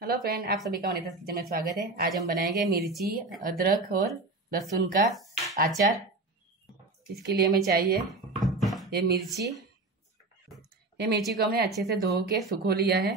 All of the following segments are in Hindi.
हेलो फ्रेंड, आप सभी का वनिता किचन में स्वागत है। आज हम बनाएंगे मिर्ची, अदरक और लहसुन का अचार। इसके लिए हमें चाहिए ये मिर्ची। ये मिर्ची को हमने अच्छे से धो के सुखो लिया है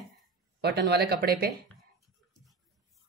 कॉटन वाले कपड़े पे।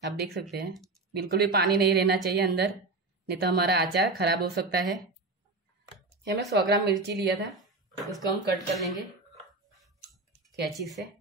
आप देख सकते हैं बिल्कुल भी पानी नहीं रहना चाहिए अंदर, नहीं तो हमारा अचार खराब हो सकता है। ये हमें 100 ग्राम मिर्ची लिया था, उसको हम कट कर लेंगे कैंची से।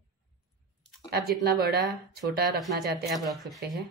आप जितना बड़ा छोटा रखना चाहते हैं आप रख सकते हैं।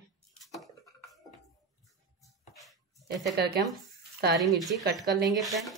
ऐसे करके हम सारी मिर्ची कट कर लेंगे फ्रेंड।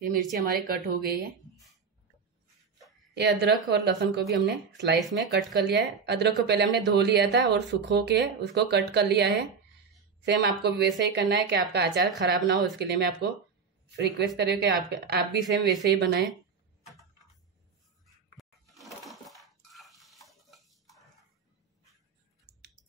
ये मिर्ची हमारी कट हो गई है। ये अदरक और लहसुन को भी हमने स्लाइस में कट कर लिया है। अदरक को पहले हमने धो लिया था और सुखो के उसको कट कर लिया है। सेम आपको भी वैसे ही करना है कि आपका अचार खराब ना हो। इसके लिए मैं आपको रिक्वेस्ट कर रही हूँ कि आप भी सेम वैसे ही बनाएं।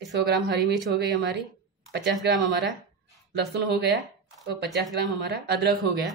100 ग्राम हरी मिर्च हो गई हमारी, 50 ग्राम हमारा लहसुन हो गया और 50 ग्राम हमारा अदरक हो गया।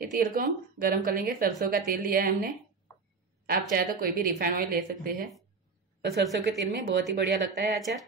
ये तेल को हम गरम कर लेंगे। सरसों का तेल लिया है हमने। आप चाहे तो कोई भी रिफाइंड ऑयल ले सकते हैं, और सरसों के तेल में बहुत ही बढ़िया लगता है अचार।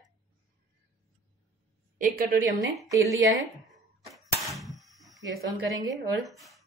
1 कटोरी हमने तेल लिया है। गैस ऑन करेंगे और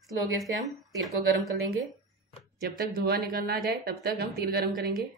स्लो गैस पे हम तेल को गरम कर लेंगे। जब तक धुआं निकलना जाए तब तक हम तेल गरम करेंगे।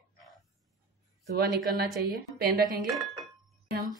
धुआं निकलना चाहिए। पैन रखेंगे। हम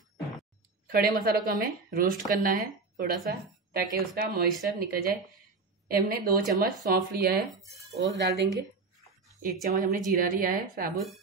खड़े मसालों को हमें रोस्ट करना है थोड़ा सा, ताकि उसका मॉइस्चर निकल जाए। हमने 2 चम्मच सौंफ लिया है और डाल देंगे। 1 चम्मच हमने जीरा लिया है साबुत।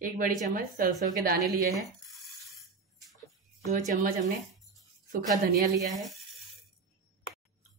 1 बड़ी चम्मच सरसों के दाने लिए हैं। 2 चम्मच हमने सूखा धनिया लिया है।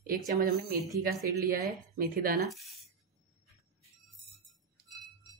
1 चम्मच हमने मेथी का सीड लिया है, मेथी दाना।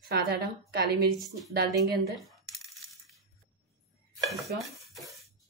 7-8 हम काली मिर्च डाल देंगे अंदर। इसको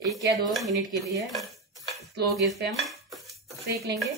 1 या 2 मिनट के लिए स्लो गैस पे हम सेक लेंगे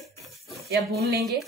या भून लेंगे।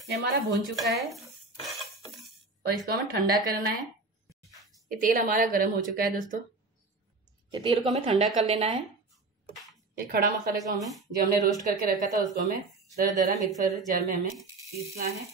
ये हमारा भून चुका है और इसको हमें ठंडा करना है। ये तेल हमारा गर्म हो चुका है दोस्तों। ये तेल को हमें ठंडा कर लेना है। ये खड़ा मसाले को हमें, जो हमने रोस्ट करके रखा था, उसको हमें दरदरा मिक्सर जार में हमें पीसना है।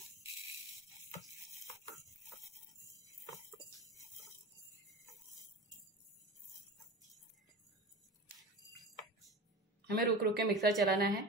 हमें रुक रुक के मिक्सर चलाना है।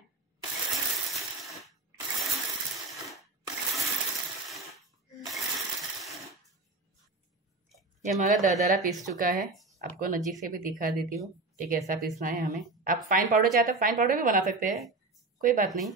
ये हमारा दरदरा पीस चुका है। आपको नजीक से भी दिखा देती हूँ कि कैसा पीसना है हमें। आप फाइन पाउडर चाहते हो फाइन पाउडर भी बना सकते हैं, कोई बात नहीं।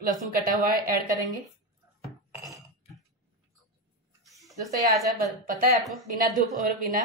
लहसुन कटा हुआ ऐड करेंगे। दोस्तों ये अचार पता है आपको, बिना धूप और बिना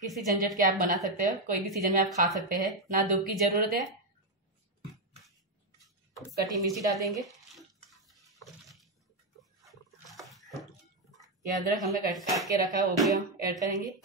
किसी झंझट के आप बना सकते हो। कोई भी सीजन में आप खा सकते हैं, ना धूप की जरूरत है। कटी मिर्ची डाल देंगे। ये अदरक हमने काट के रखा है, वो भी हम ऐड करेंगे।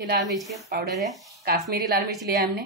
ये लाल मिर्च का पाउडर है, काश्मीरी लाल मिर्च लिया है हमने।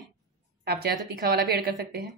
आप चाहे तो तीखा वाला भी ऐड कर सकते हैं।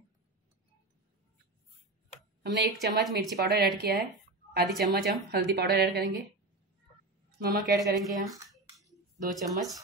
हमने 1 चम्मच मिर्ची पाउडर ऐड किया है। आधी चम्मच हम हल्दी पाउडर ऐड करेंगे। नमक ऐड करेंगे हम 2 चम्मच।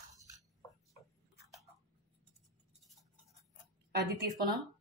आधी टीस्पून हम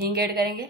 हींग ऐड करेंगे।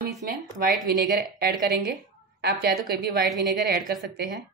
हम इसमें वाइट विनेगर ऐड करेंगे। आप चाहे तो कोई भी वाइट विनेगर ऐड कर सकते हैं।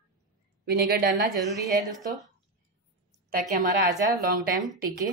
विनेगर डालना ज़रूरी है दोस्तों, ताकि हमारा अचार लॉन्ग टाइम टिके।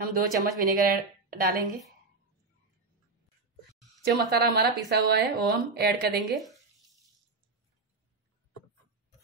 हम 2 चम्मच विनेगर डालेंगे। जो मसाला हमारा पिसा हुआ है वो हम ऐड कर देंगे।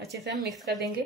अच्छे से हम मिक्स कर देंगे।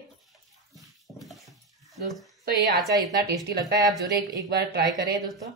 दोस्तों ये अचार इतना टेस्टी लगता है, आप जरूर एक बार ट्राई करें दोस्तों।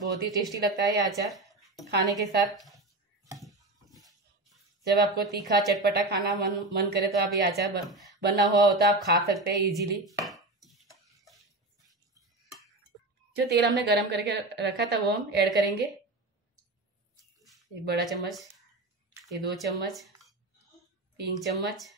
बहुत ही टेस्टी लगता है ये अचार खाने के साथ। जब आपको तीखा चटपटा खाना मन करे तो आप ये अचार बना हुआ होता है, आप खा सकते हैं इजीली। जो तेल हमने गरम करके रखा था वो हम ऐड करेंगे। 1 बड़ा चम्मच, ये 2 चम्मच, 3 चम्मच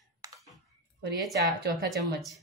और ये चौथा चम्मच।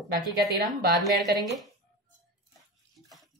बाकी का तेल हम बाद में ऐड करेंगे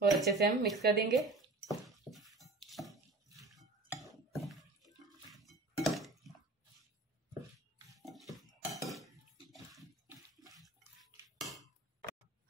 और अच्छे से हम मिक्स कर देंगे।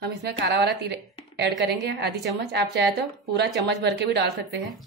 हम इसमें काला वाला तिल ऐड करेंगे, आधी चम्मच। आप चाहे तो पूरा चम्मच भर के भी डाल सकते हैं।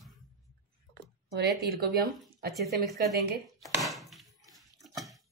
और ये तिल को भी हम अच्छे से मिक्स कर देंगे।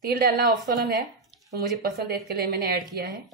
तिल डालना ऑप्शनल है, तो मुझे पसंद है इसके लिए मैंने ऐड किया है।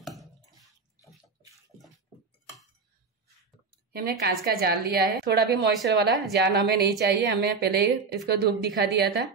हमने कांच का जार लिया है, थोड़ा भी मॉइस्चर वाला जार हमें नहीं चाहिए। हमें पहले ही इसको धूप दिखा दिया था।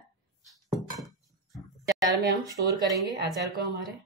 जार में हम स्टोर करेंगे अचार को हमारे।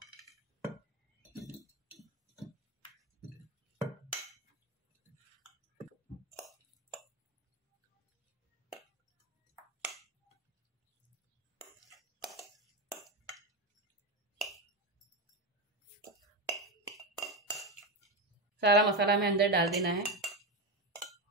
सारा मसाला हमें अंदर डाल देना है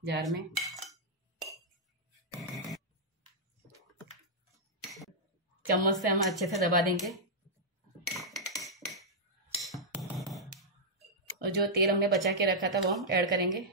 जार में। चम्मच से हम अच्छे से दबा देंगे। और जो तेल हमने बचा के रखा था वो हम ऐड करेंगे।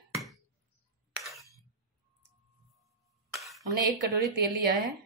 हमने 1 कटोरी तेल लिया है,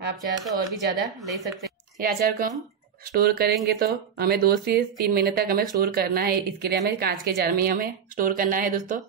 आप चाहे तो और भी ज़्यादा ले सकते हैं। ये अचार को हम स्टोर करेंगे तो हमें 2 से 3 महीने तक हमें स्टोर करना है। इसके लिए हमें कांच के जार में ही हमें स्टोर करना है दोस्तों।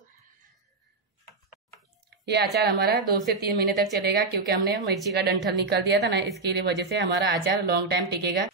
ये अचार हमारा 2 से 3 महीने तक चलेगा, क्योंकि हमने मिर्ची का डंठल निकाल दिया था ना, इसकी लिए वजह से हमारा अचार लॉन्ग टाइम टिकेगा।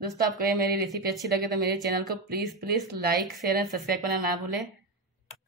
दोस्तों, आपको ये मेरी रेसिपी अच्छी लगे तो मेरे चैनल को please like share and subscribe करना ना भूलें।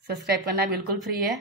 सब्सक्राइब करना बिल्कुल फ्री है।